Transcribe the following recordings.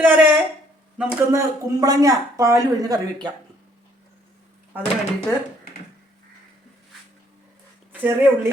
കൂട്ടുകാരെ, നമുക്കൊന്ന് കുമ്പളങ്ങ പാൽ ഒഴിഞ്ഞ് കറി വയ്ക്കാം. അതിന് വേണ്ടിയിട്ട് ചെറിയ ഉള്ളി,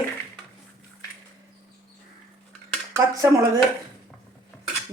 പച്ചമുളക്,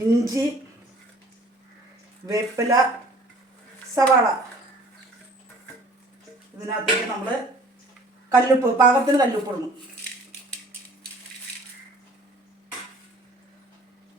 ഇഞ്ചി, വേപ്പില, സവാള. ഇതിനകത്തേക്ക് നമ്മൾ കല്ലുപ്പ്, പാകത്തിന് കല്ലുപ്പ് ഇടണം.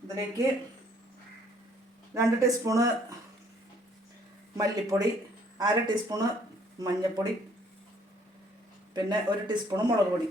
ഇതിലേക്ക് 2 ടീസ്പൂണ് മല്ലിപ്പൊടി, 1/2 ടീസ്പൂണ് മഞ്ഞൾപ്പൊടി, പിന്നെ 1 ടീസ്പൂണ് മുളക് പൊടി.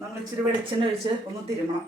നമ്മൾ ഇച്ചിരി വെളിച്ചെണ്ണ ഒഴിച്ച് ഒന്ന് തിരുമണം.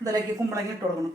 ഇതിലേക്ക് കുമ്പളങ്ങ ഇട്ട് കൊടുക്കണം.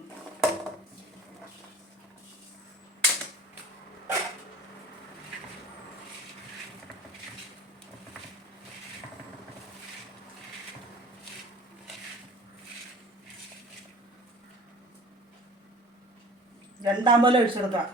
രണ്ടാം പോലെ ഒഴിച്ചെടുക്കാം.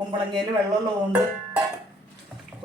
കുമ്പളങ്ങയിൽ വെള്ളമുള്ളതുകൊണ്ട്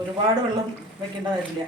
ഒരുപാട് വെള്ളം വയ്ക്കേണ്ട കാര്യമില്ല.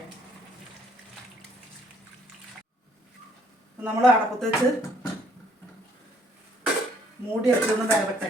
നമ്മൾ അടപ്പത്ത് വെച്ച് മൂടി വെച്ചൊന്ന് വേവട്ടെ.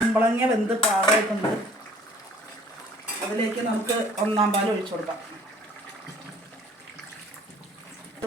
കുമ്പളങ്ങ വെന്ത് പാകമായിട്ടുണ്ട്. അതിലേക്ക് നമുക്ക് 1-ാം പാൽ ഒഴിച്ചു കൊടുക്കാം.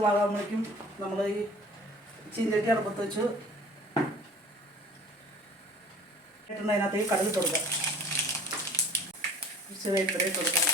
പാകാകുമ്പോഴേക്കും നമ്മൾ ഈ ചീഞ്ചട്ടി അടപ്പത്ത് വെച്ച് അതിനകത്തേക്ക് കടുക് കൊടുക്കാം. വേപ്പില ഇട്ട് കൊടുക്കാം.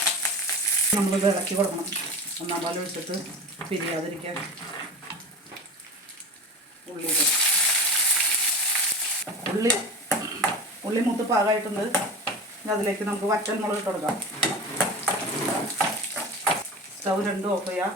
നമ്മളിത് ഇളക്കി കൊടുക്കണം. 1-ാം പാൽ ഒഴിച്ചിട്ട് പിരിയാതിരിക്കാൻ. ഉള്ളി മൂത്ത് പാകമായിട്ടുണ്ട്. അതിലേക്ക് നമുക്ക് വറ്റൽ മുളക് ഇട്ട് കൊടുക്കാം. സ്റ്റൗ 2 ഓഫ് ചെയ്യാം.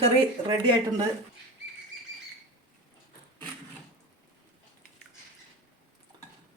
കറി റെഡി ആയിട്ടുണ്ട്.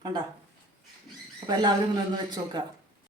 കണ്ട. അപ്പോൾ എല്ലാവരും ഇങ്ങനെ ഒന്ന് വെച്ച് നോക്കുക.